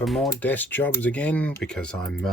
for more desk jobs again because I'm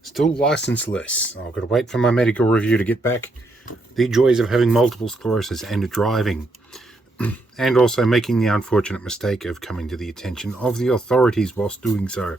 still licenseless. I've got to wait for my medical review to get back. The joys of having multiple sclerosis and driving. And also making the unfortunate mistake of coming to the attention of the authorities whilst doing so.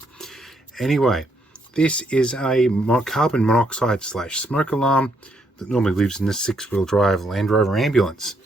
Anyway, this is a carbon monoxide / smoke alarm that normally lives in the 6-wheel drive Land Rover ambulance.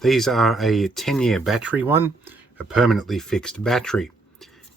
These are a 10-year battery one, a permanently fixed battery.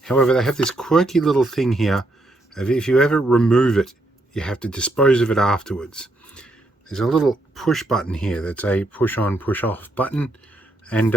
However, they have this quirky little thing here of if you ever remove it, you have to dispose of it afterwards. There's a little push button here that's a push on, push off button, and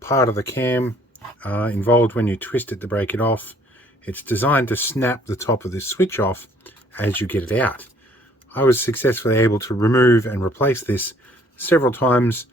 part of the cam involved when you twist it to break it off. It's designed to snap the top of this switch off as you get it out. I was successfully able to remove and replace this several times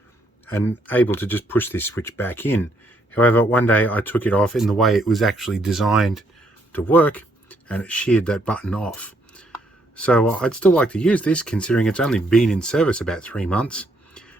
and able to just push this switch back in. However, one day I took it off in the way it was actually designed to work, and it sheared that button off. So I'd still like to use this, considering it's only been in service about 3 months.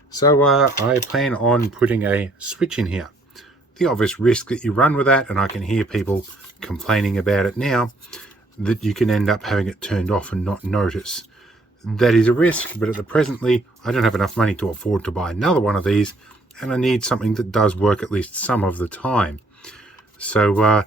So I plan on putting a switch in here. The obvious risk that you run with that, and I can hear people complaining about it now, that you can end up having it turned off and not notice. That is a risk, but at the presently, I don't have enough money to afford to buy another one of these, and I need something that does work at least some of the time. So,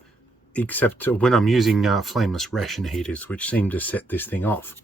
except when I'm using flameless ration heaters, which seem to set this thing off.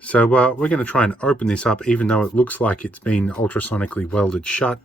So we're going to try and open this up, even though it looks like it's been ultrasonically welded shut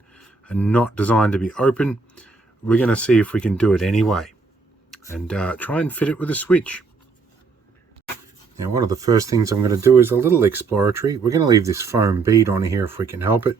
and not designed to be open. We're going to see if we can do it anyway, and try and fit it with a switch. Now, one of the first things I'm going to do is a little exploratory. We're going to leave this foam bead on here if we can help it.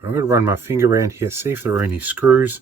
But I'm going to run my finger around here, see if there are any screws.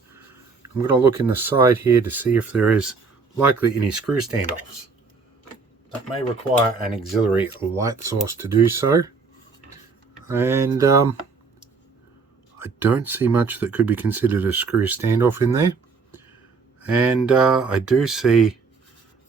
I'm going to look in the side here to see if there is likely any screw standoffs. That may require an auxiliary light source to do so. And I don't see much that could be considered a screw standoff in there. And I do see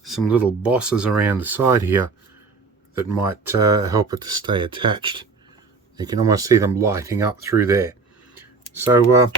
some little bosses around the side here that might help it to stay attached. You can almost see them lighting up through there. So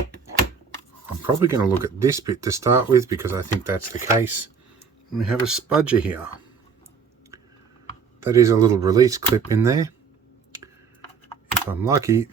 I'm probably going to look at this bit to start with, because I think that's the case. And we have a spudger here. That is a little release clip in there. If I'm lucky,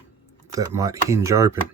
that might hinge open.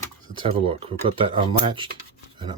So let's have a look. We've got that unlatched, and I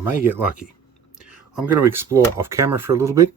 may get lucky. I'm going to explore off camera for a little bit,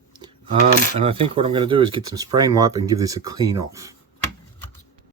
and I think what I'm going to do is get some spray and wipe and give this a clean off.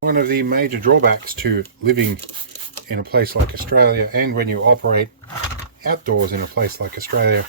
One of the major drawbacks to living in a place like Australia, and when you operate outdoors in a place like Australia,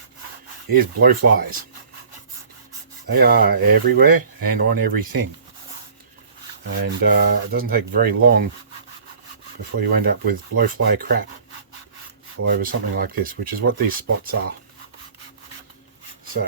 is blowflies. They are everywhere and on everything, and it doesn't take very long before you end up with blowfly crap all over something like this, which is what these spots are. So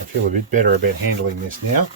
I feel a bit better about handling this now.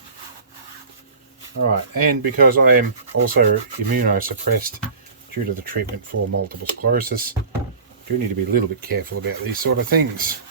Alright, and because I am also immunosuppressed due to the treatment for multiple sclerosis, I do need to be a little bit careful about these sort of things.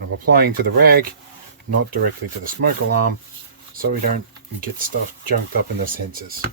I'm applying to the rag, not directly to the smoke alarm, so we don't get stuff junked up in the sensors.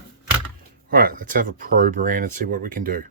Alright, let's have a probe around and see what we can do.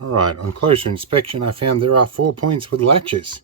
Alright, on closer inspection I found there are 4 points with latches.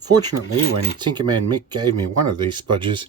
Fortunately, when Tinkerman Mick gave me one of these spudgers,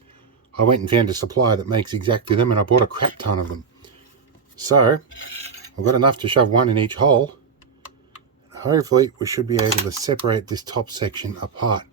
I went and found a supplier that makes exactly them, and I bought a crap ton of them. So, I've got enough to shove one in each hole. Hopefully we should be able to separate this top section apart.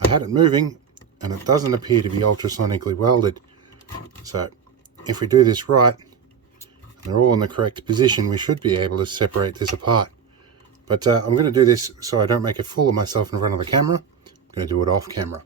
I had it moving, and it doesn't appear to be ultrasonically welded. So, if we do this right, and they're all in the correct position, we should be able to separate this apart. But I'm going to do this so I don't make a fool of myself in front of the camera. I'm going to do it off camera.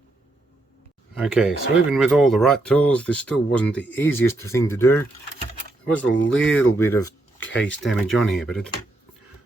Okay, so even with all the right tools, this still wasn't the easiest thing to do. There was a little bit of case damage on here, but it's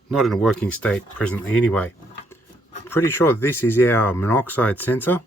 not in a working state presently anyway. I'm pretty sure this is our monoxide sensor,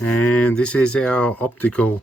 and this is our optical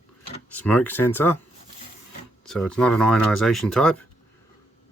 smoke sensor. So it's not an ionization type.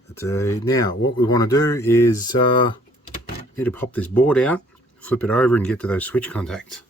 But, now, what we want to do is need to pop this board out, flip it over and get to those switch contacts.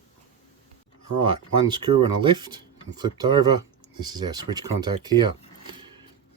Alright, one screw and a lift, and flipped over. This is our switch contact here.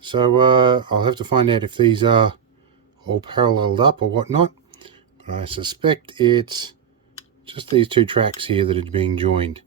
So I'll have to find out if these are all paralleled up or whatnot. But I suspect it's just these two tracks here that are being joined.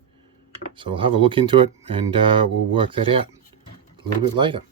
So I'll have a look into it and we'll work that out a little bit later.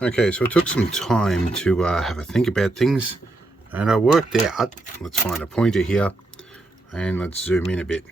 Okay, so it took some time to have a think about things, and I worked out, let's find a pointer here, and let's zoom in a bit,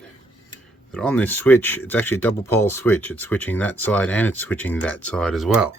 that on this switch, it's actually a double pole switch. It's switching that side and it's switching that side as well.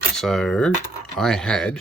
So I had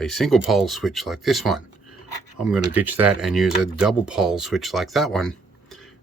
a single pole switch like this one. I'm going to ditch that and use a double pole switch like that one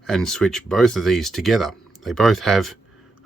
and switch both of these together. They both have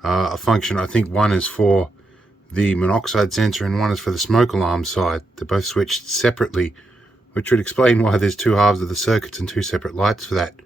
a function. I think one is for the monoxide sensor and one is for the smoke alarm side. They're both switched separately, which would explain why there's two halves of the circuits and two separate lights for that.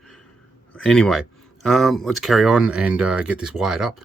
Anyway, let's carry on and get this wired up.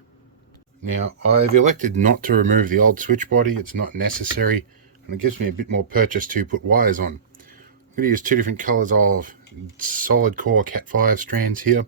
Now, I've elected not to remove the old switch body. It's not necessary, and it gives me a bit more purchase to put wires on. I'm going to use two different colors of solid core Cat5 strands here,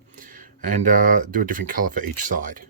and do a different color for each side.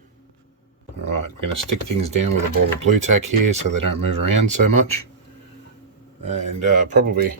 Alright, we're going to stick things down with a ball of blue tack here so they don't move around so much. And probably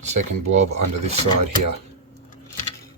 a second blob under this side here,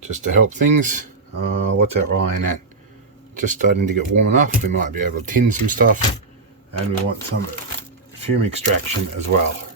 just to help things. What's our iron at? Just starting to get warm enough. We might be able to tin some stuff, and we want some fume extraction as well.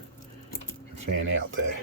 Fan out there.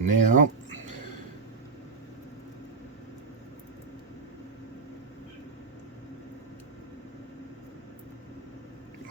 Now,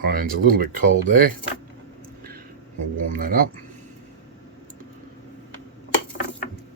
iron's a little bit cold there. We'll warm that up.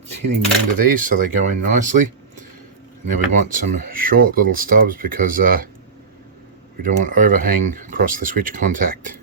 Tinning the end of these so they go in nicely. And then we want some short little stubs because we don't want overhang across the switch contact.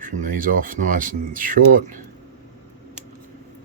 Trim these off nice and short.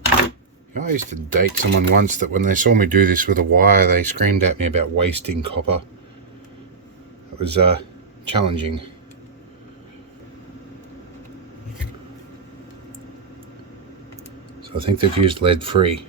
You know, I used to date someone once that when they saw me do this with a wire, they screamed at me about wasting copper. It was challenging. So I think they've used lead free.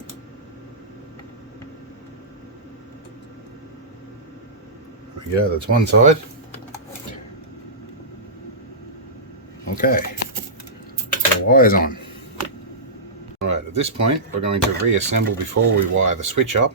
There we go, that's one side. Okay, so wires on. Alright, at this point we're going to reassemble before we wire the switch up.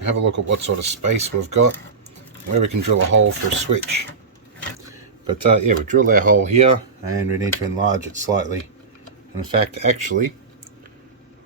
Have a look at what sort of space we've got, where we can drill a hole for a switch. But yeah, we drilled our hole here and we need to enlarge it slightly. In fact, actually,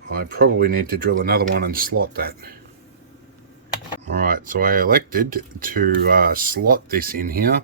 I probably need to drill another one and slot that. Alright, so I elected to slot this in here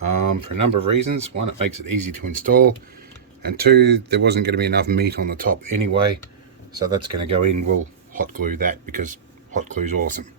for a number of reasons. One, it makes it easy to install, and two, there wasn't going to be enough meat on the top anyway, so that's going to go in. We'll hot glue that because hot glue is awesome.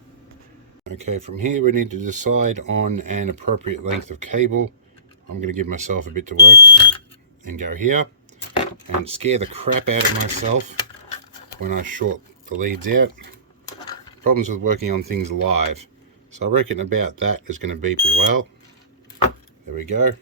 Okay, from here we need to decide on an appropriate length of cable. I'm going to give myself a bit to work and go here and scare the crap out of myself when I short the leads out. Problems with working on things live. So I reckon about that is going to beep as well. There we go.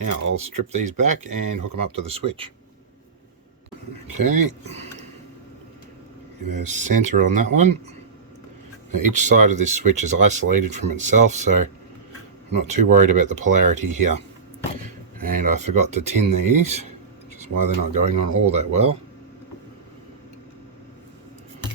Now I'll strip these back and hook them up to the switch. Okay. Get a center on that one. Now each side of this switch is isolated from itself, so I'm not too worried about the polarity here. And I forgot to tin these, which is why they're not going on all that well.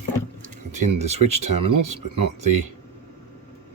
I tinned the switch terminals, but not the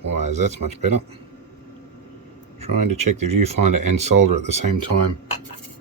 wires. That's much better. Trying to check the viewfinder and solder at the same time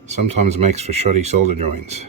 sometimes makes for shoddy solder joints.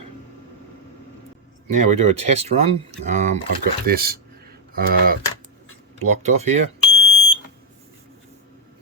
Now we do a test run. I've got this blocked off here.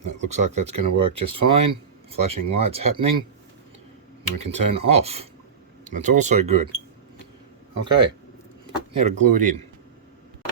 That looks like that's going to work just fine. Flashing lights happening. And we can turn off. That's also good. Okay, now to glue it in.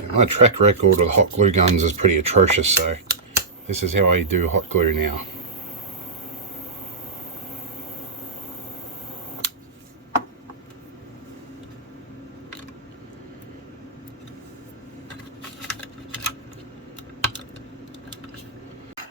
Now, my track record with hot glue guns is pretty atrocious, so this is how I do hot glue now.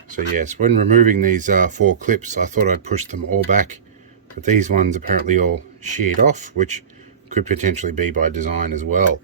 So yes, when removing these 4 clips, I thought I'd push them all back, but these ones apparently all sheared off, which could potentially be by design as well.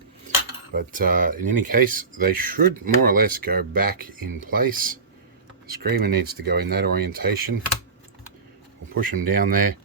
But in any case, they should more or less go back in place. The screamer needs to go in that orientation. We'll push them down there,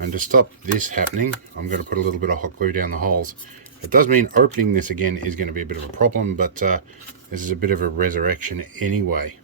And to stop this happening, I'm going to put a little bit of hot glue down the holes. It does mean opening this again is going to be a bit of a problem, but this is a bit of a resurrection anyway.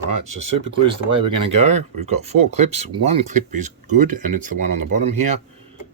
Alright, so super glue is the way we're going to go. We've got 4 clips. One clip is good, and it's the one on the bottom here.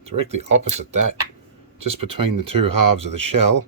Directly opposite that, just between the 2 halves of the shell,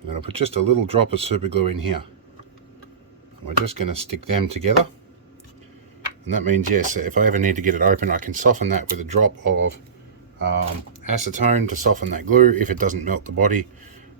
I'm going to put just a little drop of super glue in here. We're just going to stick them together. And that means, yes, if I ever need to get it open, I can soften that with a drop of acetone to soften that glue if it doesn't melt the body.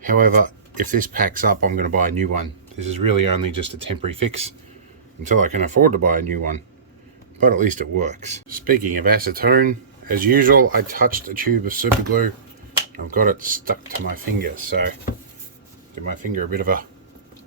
However, if this packs up, I'm going to buy a new one. This is really only just a temporary fix until I can afford to buy a new one. But at least it works. Speaking of acetone, as usual, I touched a tube of super glue. I've got it stuck to my finger, so give my finger a bit of a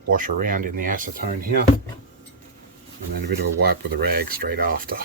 wash around in the acetone here. And then a bit of a wipe with a rag straight after.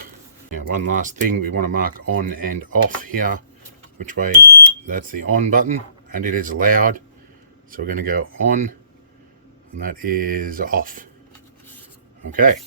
Now, one last thing, we want to mark on and off here. Which way that's the on button, and it is loud. So we're going to go on, and that is off. Okay.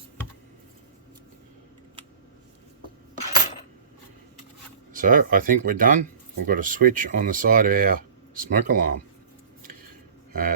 So I think we're done. We've got a switch on the side of our smoke alarm.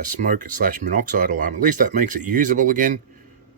Smoke/monoxide alarm. At least that makes it usable again,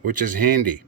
which is handy.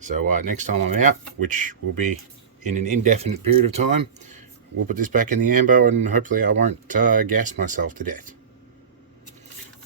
So next time I'm out, which will be in an indefinite period of time, we'll put this back in the ambo and hopefully I won't gas myself to death.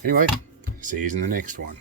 Anyway, see you in the next one.